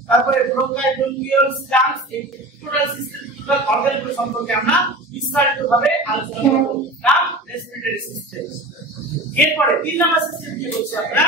তারপরে ব্রোঙ্কাই, ব্রোঙ্কিওলস, লাংস, টোটাল সিস্টেম টোটাল অর্গানগুলো সম্পর্কে আমরা বিস্তারিতভাবে আলোচনা করব। নাম রেসপিরেটরি সিস্টেম। এরপরে 3 নম্বর সিস্টেম কি বলছি আমরা?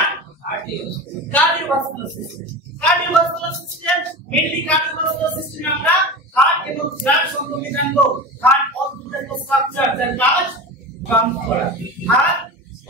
Cardiovascular system. Cardiovascular system mainly cardiovascular সিস্টেমে আমরা হার্ট এবং ব্লাড সম্পর্কে জানবো। হার্ট অদ্ভুত একটা স্ট্রাকচার যার কাজ পাম্প করা। হার্ট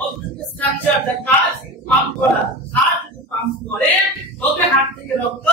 অদ্ভুত স্ট্রাকচার যার কাজ পাম্প করা। হার্ট যদি পাম্প করে তবে হার্ট থেকে রক্ত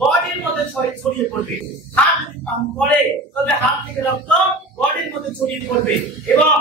বডির মধ্যে ছড়িয়ে পড়বে। হার্ট যদি পাম্প করে তবে হার্ট থেকে রক্ত বডির মধ্যে ছড়িয়ে পড়বে এবং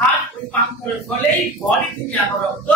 হার্ট ওই পাম্প করার ফলেই বডি থেকে আবার রক্ত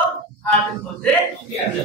হার্টের মধ্যে আসবে।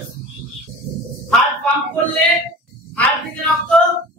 হার্ট পাম্প করলে হার্ট থেকে রক্ত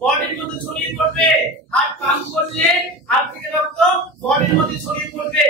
বডির মধ্যে ছড়িয়ে পড়বে। হার্ট পাম্প করলে হার্ট থেকে রক্ত বডির মধ্যে ছড়িয়ে পড়বে,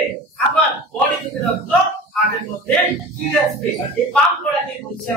আবার বডি থেকে রক্ত হার্টের মধ্যে ফিরে আসবে। এই পাম্প করাকে বলছি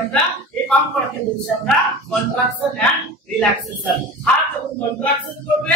আমরা, কন্ট্রাকশন এন্ড রিল্যাক্সেশন। হার্ট যখন কন্ট্রাকশন করবে,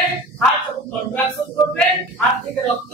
হার্ট থেকে রক্ত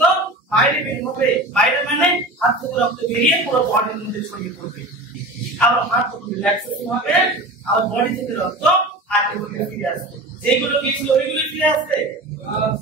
বাইরে বের হবে। বাইরে মানে হাত থেকে রক্ত বেরিয়ে পুরো বডির মধ্যে ছড়িয়ে পড়বে। আবার হার্ট যখন রিল্যাক্সেশন হবে, আবার বডি থেকে রক্ত হার্টের মধ্যে ফিরে আসবে। যেগুলো গিয়েছিল ওইগুলো ফিরে আসবে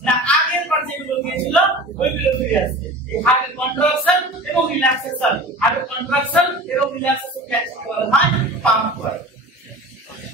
না, আগের বার যেগুলো গিয়েছিল ওইগুলো ফিরে আসবে। এই হার্টের কন্ট্রাকশন এবং রিল্যাক্সেশন, হার্টের কন্ট্রাকশন এবং রিল্যাক্সেশন কে একসাথে বলা হয় পাম্প করা।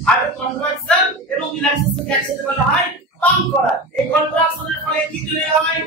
হার্টের কন্ট্রাকশন এবং রিল্যাক্সেশন কে একসাথে বলা হয় পাম্প করা। এই কন্ট্রাকশনের ফলে কি তৈরি হয়?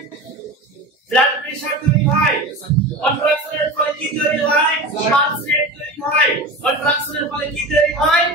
ব্লাড প্রেসার তৈরি হয়। কন্ট্রাকশনের ফলে কি তৈরি হয়? পালস রেট তৈরি হয়। কন্ট্রাকশনের ফলে কি তৈরি হয়?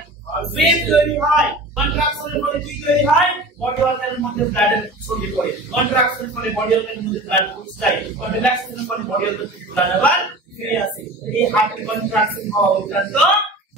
ওয়েভ তৈরি হয়। কন্ট্রাকশনের ফলে কি তৈরি হয়? বডি অর্গানের মধ্যে ব্লাড ছড়িয়ে পড়ে। কন্ট্রাকশনের ফলে বডি অর্গানের মধ্যে ব্লাড পৌঁছায়। রিল্যাক্সেশনের ফলে বডি অর্গান থেকে ব্লাড আবার ফিরে আসে। এই হার্টের কন্ট্রাকশন হওয়া অত্যন্ত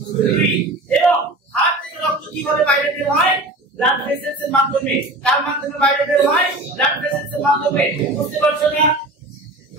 জরুরি। এবং হার্ট থেকে রক্ত কিভাবে বাইরে বের হয়? ব্লাড ভেসেলস এর মাধ্যমে। তার মাধ্যমে বাইরে বের হয় ব্লাড ভেসেলস এর মাধ্যমে। বুঝতে পারছো না?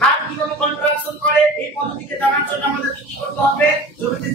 হার্ট কিভাবে কন্ট্রাকশন করে এই পদ্ধতিকে জানার জন্য আমাদের কি করতে হবে? জমিতে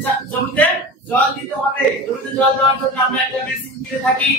জল দিতে হবে। জমিতে জল দেওয়ার জন্য আমরা একটা মেশিন কিনে থাকি।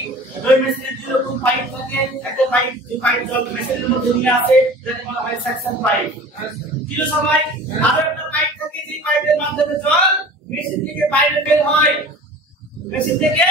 ওই মেশিনের যেরকম পাইপ থাকে, একটা পাইপ যে পাইপ জল মেশিনের মধ্যে নিয়ে আসে, যেটাকে বলা হয় সাকশন পাইপ। কিলো সবাই আরো একটা পাইপ থাকে, যে পাইপের মাধ্যমে জল মেশিন থেকে বাইরে বের হয়। মেশিন থেকে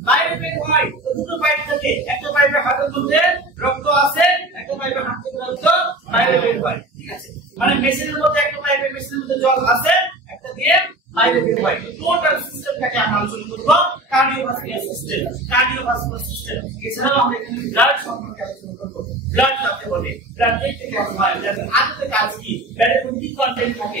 বাইরে বের হয়। তো দুটো পাইপ থাকে, একটা পাইপে হাতের মধ্যে রক্ত আসে, একটা পাইপে হাত থেকে রক্ত বাইরে বের হয়। ঠিক আছে, মানে মেশিনের মধ্যে একটা পাইপে মেশিনের মধ্যে জল আসে, একটা দিয়ে বাইরে বের হয়। টোটাল সিস্টেমটাকে আমরা আলোচনা করব কার্ডিওভাস্কুলার সিস্টেম। কার্ডিওভাস্কুলার সিস্টেম এছাড়াও আমরা এখানে ব্লাড সম্পর্কে আলোচনা করব। ব্লাড কাকে বলে, ব্লাড থেকে কেমন হয়, ব্লাডের আদতে কাজ কি, ব্লাডের মধ্যে কি কন্টেন্ট থাকে,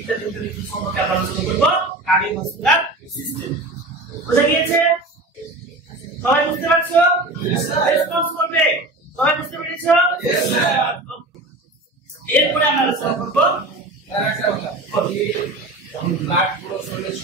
এটা সম্পর্কে আমরা আলোচনা করব কার্ডিওভাস্কুলার সিস্টেম।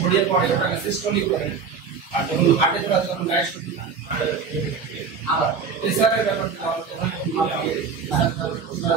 ছড়িয়ে পড়ে ওটাকে সিস্টোলিক করে আর যখন হার্টে চলে আসে তখন ডায়াস্টোলিক আবার প্রেসারের ব্যাপারটা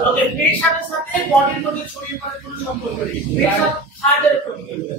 ওকে প্রেসারের সাথে বডির মধ্যে ছড়িয়ে পড়ার কোনো সম্পর্ক নেই প্রেসার হার্টের উপর ডিপেন্ড করে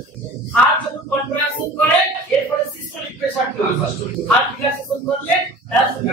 হার্ট যখন কন্ট্রাকশন করে এরপরে সিস্টোলিক প্রেসার তৈরি হয় হার্ট রিল্যাক্সেশন করলে ডায়াস্টোলিক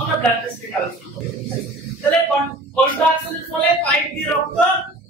আমরা ব্লাড প্রেসার আলোচনা করব তাহলে কন্ট্রাকশনের ফলে পাইপ দিয়ে রক্ত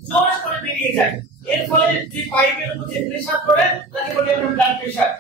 জোরে করে বেরিয়ে যায় এর ফলে যে পাইপের মধ্যে প্রেসার পড়ে তাকে বলি আমরা ব্লাড প্রেসার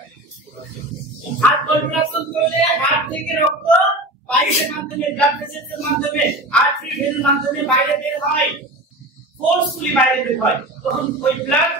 হার্ট কন্ট্রাকশন করলে হার্ট থেকে রক্ত পাইপের মাধ্যমে ব্লাড ভেসেলসের মাধ্যমে আর্টারি ভেনের মাধ্যমে বাইরে বের হয় ফোর্সফুলি বাইরে বের হয় তখন ওই ব্লাড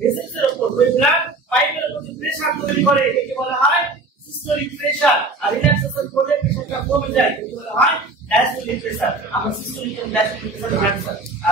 ভেসেলসের উপর ওই ব্লাড পাইপের উপর যে প্রেসার তৈরি করে একে বলা হয় সিস্টোলিক প্রেসার আর রিল্যাক্সেশন করলে প্রেসারটা কমে যায় একে বলা হয় ডায়াস্টোলিক প্রেসার আমরা সিস্টোলিক এবং ডায়াস্টোলিক প্রেসার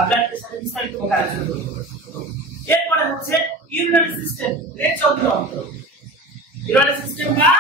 ব্লাড প্রেসারের বিস্তারিত ভাবে আলোচনা করব এরপরে হচ্ছে ইউরিনারি সিস্টেম রেচনতন্ত্র ইউরিনারি সিস্টেম বা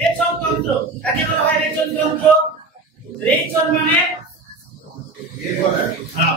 রেচনতন্ত্র কাকে বলা হয় রেচনতন্ত্র রেচন মানে হ্যাঁ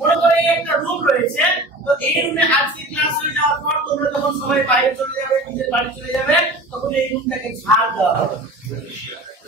মনে করে একটা রুম রয়েছে তো এই রুমে আজকে ক্লাস হয়ে যাওয়ার পর তোমরা যখন সবাই বাইরে চলে যাবে নিজের বাড়ি চলে যাবে তখন এই রুমটাকে ঝাড় দেওয়া হবে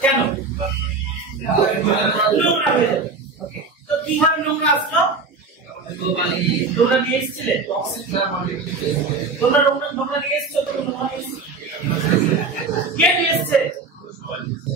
কেন নোংরা হয়ে যাবে তো কিভাবে নোংরা আসলো তোমরা নিয়ে এসেছিলে তোমরা নোংরা নিয়ে এসছো কে নিয়ে এসছে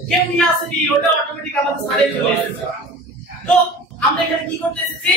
কেউ নিয়ে আসেনি ওটা অটোমেটিক আমাদের সাড়ে চলে এসেছে তো আমরা এখানে কি করতে এসেছি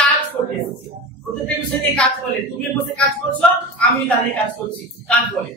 কাজ করতে এসেছি প্রত্যেকটা বিষয় নিয়ে কাজ বলে তুমি বসে কাজ করছো আমি দাঁড়িয়ে কাজ করছি কাজ বলে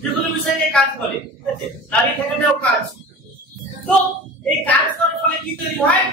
যে কোনো বিষয় নিয়ে কাজ বলে ঠিক আছে দাঁড়িয়ে থাকাটাও কাজ তো এই কাজ করার ফলে কি তৈরি হয়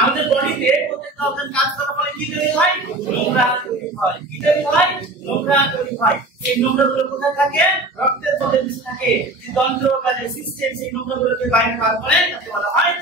আমাদের বডিতে প্রত্যেকটা অর্গান কাজ করার ফলে কি তৈরি হয় নোংরা তৈরি হয় কি তৈরি হয় নোংরা তৈরি হয় এই নোংরাগুলো কোথায় থাকে রক্তের মধ্যে মিশে থাকে যে যন্ত্র বা যে সিস্টেম সেই নোংরাগুলোকে বাইরে বার করে তাকে বলা হয়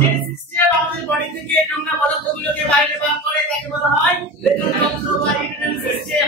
যে সিস্টেম আমাদের বডি থেকে নোংরা পদার্থগুলোকে বাইরে বার করে তাকে বলা হয় রেচনতন্ত্র বা ইউরিনারি সিস্টেম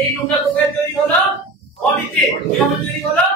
এই নোংরা কোথায় তৈরি হলো বডিতে কিভাবে তৈরি হলো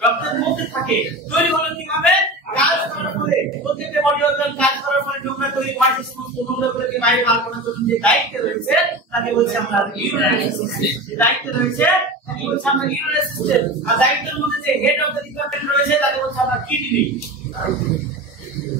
রক্তের মধ্যে থাকে তৈরি হলো কিভাবে কাজ করার ফলে প্রত্যেকটা বডি অর্গান কাজ করার ফলে নোংরা তৈরি হয় যে সমস্ত নোংরাগুলোকে বাইরে বার করার জন্য যে দায়িত্ব রয়েছে তাকে বলছি আমরা ইউরিনারি সিস্টেম যে দায়িত্ব রয়েছে তাকে বলছি আমরা ইউরিনারি সিস্টেম আর দায়িত্বের মধ্যে যে হেড অফ দ্য ডিপার্টমেন্ট রয়েছে তাকে বলছি আমরা কিডনি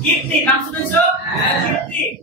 কিডনি নাম শুনেছো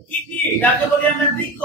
কিডনি যাকে বলি আমরা বৃক্ক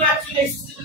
অ্যাকচুয়ালি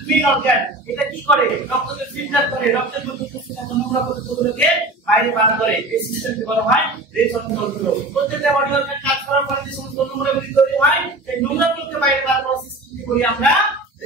মেইন অর্গান এটা কি করে রক্তকে ফিল্টার করে রক্তের মধ্যে উপস্থিত থাকা নোংরা পদার্থগুলোকে বাইরে বার করে এই সিস্টেমকে বলা হয় রেচনতন্ত্র প্রত্যেকটা বডি অর্গান কাজ করার পরে যে সমস্ত নোংরাগুলি তৈরি হয় সেই নোংরাগুলোকে বাইরে বার করার সিস্টেমকে বলি আমরা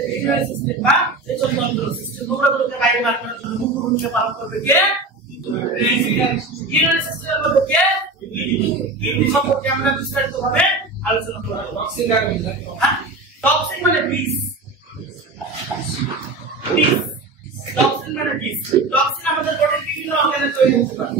ইউরিনারি সিস্টেম বা রেচনতন্ত্র সিস্টেম নোংরাগুলোকে বাইরে বার করার জন্য মুখ্য ভূমিকা পালন করবে কে ইউরিনারি সিস্টেমের মধ্যে কে কিডনি সম্পর্কে আমরা বিস্তারিতভাবে আলোচনা করব টক্সিন মানে বিষ টক্সিন মানে বিষ টক্সিন আমাদের বডির বিভিন্ন অর্গানে তৈরি হতে পারে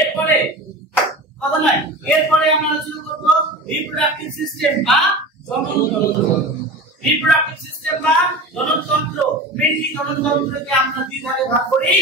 এরপরে কথা নয় এরপরে আমরা আলোচনা করব রিপ্রোডাক্টিভ সিস্টেম বা জননতন্ত্র রিপ্রোডাক্টিভ সিস্টেম বা জননতন্ত্র মেইনলি জননতন্ত্রকে আমরা দুই ভাগে ভাগ করি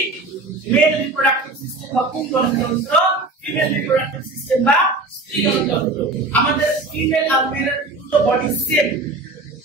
মেল রিপ্রোডাক্টিভ সিস্টেম বা পুংজননতন্ত্র ফিমেল রিপ্রোডাক্টিভ সিস্টেম বা স্ত্রীজননতন্ত্র আমাদের ফিমেল আর মেলের দুটো বডি সেম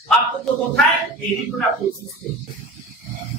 পার্থক্য কোথায় এই রিপ্রোডাক্টিভ সিস্টেম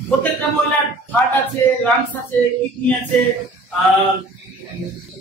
প্রত্যেকটা মহিলার হার্ট আছে লাংস আছে কিডনি আছে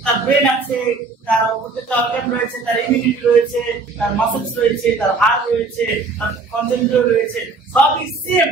তার ব্রেন আছে তার প্রত্যেকটা অর্গান রয়েছে তার ইমিউনিটি রয়েছে তার মাসলস রয়েছে তার হাড় রয়েছে তার কনজেনিটাল রয়েছে সবই সেম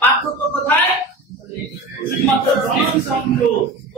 পার্থক্য কোথায় শুধুমাত্র জননতন্ত্র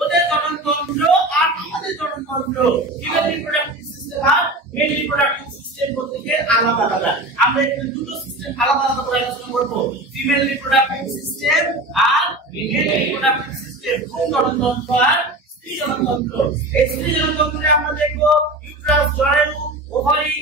ওদের জননতন্ত্র আর আমাদের জননতন্ত্র ফিমেল রিপ্রোডাক্টিভ সিস্টেম আর মেল রিপ্রোডাক্টিভ সিস্টেম প্রত্যেকে আলাদা আলাদা আমরা এখানে দুটো সিস্টেম আলাদা আলাদা করে আলোচনা করব ফিমেল রিপ্রোডাক্টিভ সিস্টেম আর মেল রিপ্রোডাক্টিভ সিস্টেম জননতন্ত্র আর স্ত্রীজননতন্ত্র এই স্ত্রীজননতন্ত্রে আমরা দেখব ইউট্রাস জরায়ু ওভারি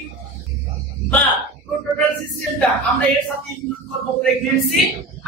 বা টোটাল সিস্টেমটা আমরা এর সাথে ইনক্লুড করব প্রেগন্যান্সি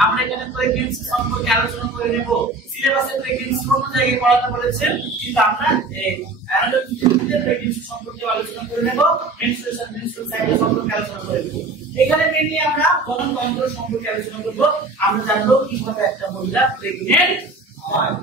আমরা এখানে প্রেগন্যান্সি সম্পর্কে আলোচনা করে নেব সিলেবাসে প্রেগন্যান্সি কোন জায়গায় পড়াতে বলেছেন কিন্তু আমরা এই অ্যানাটমিতে প্রেগন্যান্সি সম্পর্কে আলোচনা করে নেব মেনস্ট্রুয়েশন মেনস্ট্রুয়াল সাইকেল সম্পর্কে আলোচনা করে নেব এখানে মেইনলি আমরা জননতন্ত্র সম্পর্কে আলোচনা করব আমরা জানবো কিভাবে একটা মহিলা প্রেগন্যান্ট হয়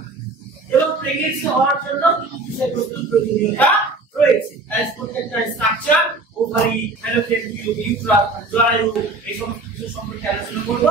এবং প্রেগন্যান্সি হওয়ার জন্য কিছু বিষয় বস্তুর প্রয়োজনীয়তা রয়েছে। অ্যাজ প্রত্যেকটা structure, ovary, Fallopian tube, uterus, জরায়ু, এই সমস্ত কিছু সম্পর্কে আলোচনা করব।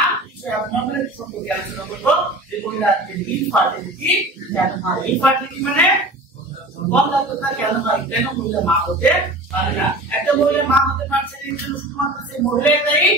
আর কিছু অ্যাবনর্মালিটি সম্পর্কে আলোচনা করব, যে মহিলাদের ইনফার্টিলিটি কেন হয়। ইনফার্টিলিটি মানে বন্ধাত্মতা কেন হয়, কেন মহিলা মা হতে পারে না। একটা মহিলা মা হতে পারছে না, এর জন্য শুধুমাত্র সেই মহিলাই দায়ী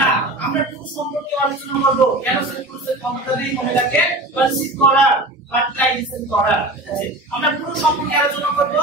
না। আমরা পুরুষ সম্পর্কে আলোচনা করব, কেন সেই পুরুষের ক্ষমতা নেই মহিলাকে কনসিভ করার, ফার্টিলাইজেশন করার। ঠিক আছে, আমরা পুরুষ সম্পর্কে আলোচনা করব।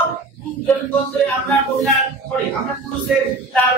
জনতন্ত্রে আমরা মহিলার পরে আমরা পুরুষের তার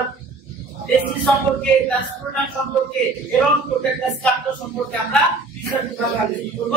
টেস্টি সম্পর্কে, তার স্ক্রোটাম সম্পর্কে এবং প্রত্যেকটা স্ট্রাকচার সম্পর্কে আমরা বিস্তারিতভাবে আলোচনা করব।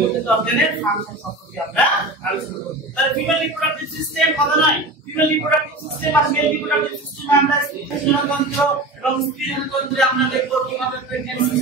প্রত্যেকটা অর্গানের ফাংশন সম্পর্কে আমরা আলোচনা করব। তাহলে ফিমেল রিপ্রোডাক্টিভ সিস্টেম কথা নয়, ফিমেল রিপ্রোডাক্টিভ সিস্টেম আর মেল রিপ্রোডাক্টিভ সিস্টেমে আমরা জনতন্ত্র এবং স্ত্রীজনতন্ত্রে আমরা দেখব কিভাবে প্রেগন্যান্সি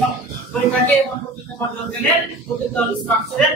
হয়ে থাকে এবং প্রত্যেকটা অর্গানের প্রত্যেকটা স্ট্রাকচারের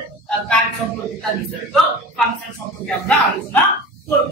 কাজ সম্পর্কে, তার বিস্তারিত ফাংশন সম্পর্কে আমরা আলোচনা করব।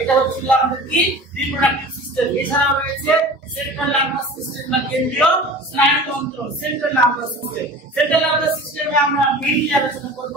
এটা হচ্ছিল আমাদের কি রিপ্রোডাক্টিভ সিস্টেম। এছাড়াও রয়েছে সেন্ট্রাল নার্ভাস সিস্টেম বা কেন্দ্রীয় স্নায়ুতন্ত্র, central nervous system. Central nervous সিস্টেমে আমরা মেইনলি আলোচনা করব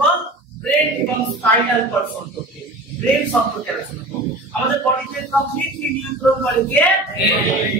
ব্রেন এবং স্পাইনাল কর্ড সম্পর্কে, ব্রেন সম্পর্কে আলোচনা করব। আমাদের বডিকে কমপ্লিটলি নিয়ন্ত্রণ করে কে?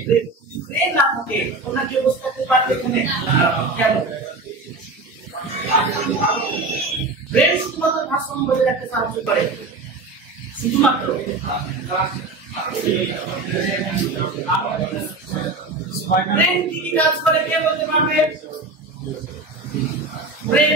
ব্রেন। ব্রেন না থাকে তোমরা কি বুঝতে করতে পারবে এখানে কেন? ব্রেন শুধুমাত্র ভারসাম্য বজায় রাখতে সাহায্য করে, শুধুমাত্র ব্রেন কি কি কাজ করে কে বলতে পারবে? ব্রেন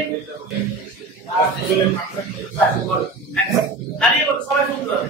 দাঁড়িয়ে বলো, সবাই শুনতে হবে।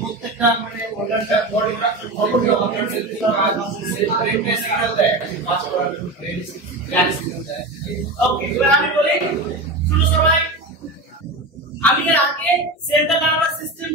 প্রত্যেকটা মানে অর্গানটা বডি ওকে, এবার আমি বলি, শুনো সবাই। আমি এর আগে সেন্ট্রাল নার্ভাস সিস্টেম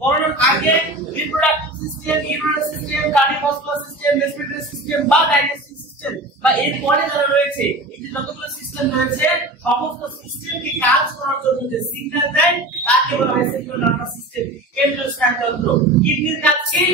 বলার আগে reproductive system, urinary system, cardiovascular system, respiratory system বা ডাইজেস্টিভ সিস্টেম বা এর পরে যারা রয়েছে, এই যে যতগুলো সিস্টেম রয়েছে সমস্ত সিস্টেমকে কাজ করার জন্য যে সিগন্যাল দেয় তাকে বলা হয় সেন্ট্রাল নার্ভাস সিস্টেম, কেন্দ্রীয় স্নায়ুতন্ত্র। কিডনির কাজ কি?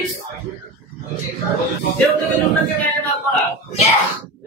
দেহ থেকে নোংরাকে বাইরে বার করা।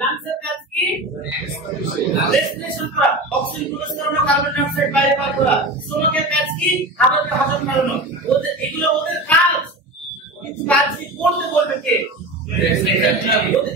লাংসের কাজ কি? রেসপিরেশন করা, অক্সিজেন প্রবেশ করানো, কার্বন ডাই অক্সাইড বাইরে বার করা। স্টোমাকের কাজ কি? খাবারকে হজম করানো। এগুলো ওদের কাজ, কিন্তু কাজ কি করতে বলবে কে?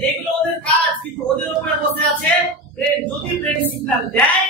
এগুলো ওদের কাজ, কিন্তু ওদের উপরে বসে আছে ব্রেন। যদি ব্রেন সিগন্যাল দেয়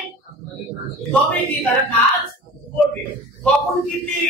তবে কি তারা কাজ করবে। কখন কিডনি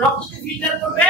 রক্তকে ফিল্টার করবে?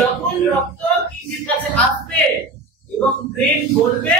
যখন রক্ত কিডনির কাছে আসবে এবং ব্রেন বলবে,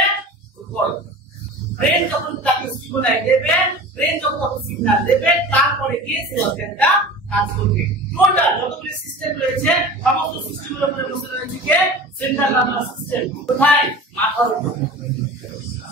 ব্রেন যখন তাকে স্টিমুলাই দেবে, ব্রেন যখন সিগন্যাল দেবে, তারপরে গিয়ে সেই অর্গানটা কাজ করবে। টোটাল যতগুলো সিস্টেম রয়েছে সমস্ত সিস্টেমের উপরে বসে রয়েছে কে? Central nervous system. কোথায়? মাথার উপর।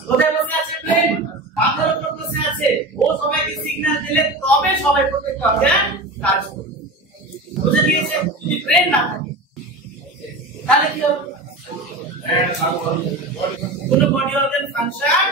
কোথায় বসে আছে ব্রেন? মাথার উপর বসে আছে। ও সবাইকে সিগন্যাল দিলে তবে সবাই প্রত্যেকটা অর্গান কাজ করবে। বুঝে গিয়েছে? যদি ব্রেন না থাকে তাহলে কি হবে? কোন বডি অর্গান ফাংশন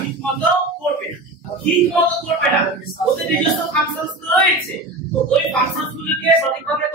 ঠিক মতো করবে না, ঠিক মতো করবে না। ওদের নিজস্ব ফাংশন রয়েছে, তো ওই ফাংশন গুলোকে সঠিকভাবে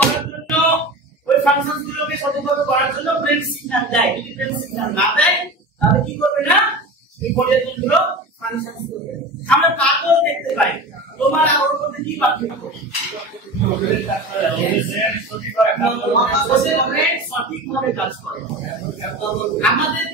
করার জন্য, ব্রেন সিগন্যাল দেয়। যদি ব্রেন সিগন্যাল না দেয় তাহলে কি করবে না? এই বডি অর্গান গুলো ফাংশন করবে না। আমরা কাগজ দেখতে পাই, তোমার আর ওর মধ্যে কি পার্থক্য? সঠিকভাবে কাজ করে। আমাদের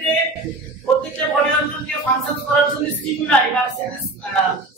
প্রত্যেকটা বডি অর্গানকে ফাংশন করার জন্য স্টিমুলাই বা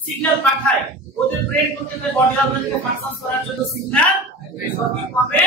সিগন্যাল পাঠায়, ওদের ব্রেন প্রত্যেকটা বডি অর্গানকে ফাংশন করার জন্য সিগন্যাল সঠিকভাবে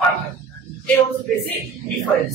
পাঠায়। এই হচ্ছে বেসিক ডিফারেন্স।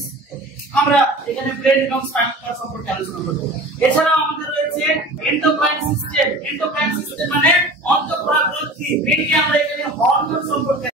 আমরা এখানে ব্রেন এবং স্পাইনাল কর্ড সম্পর্কে আলোচনা করব। এছাড়াও আমাদের রয়েছে এন্ডোক্রাইন সিস্টেম। এন্ডোক্রাইন সিস্টেম মানে অন্তঃপ্রাণ গ্রন্থি। ব্রেনকে আমরা এখানে হরমোন সম্পর্কে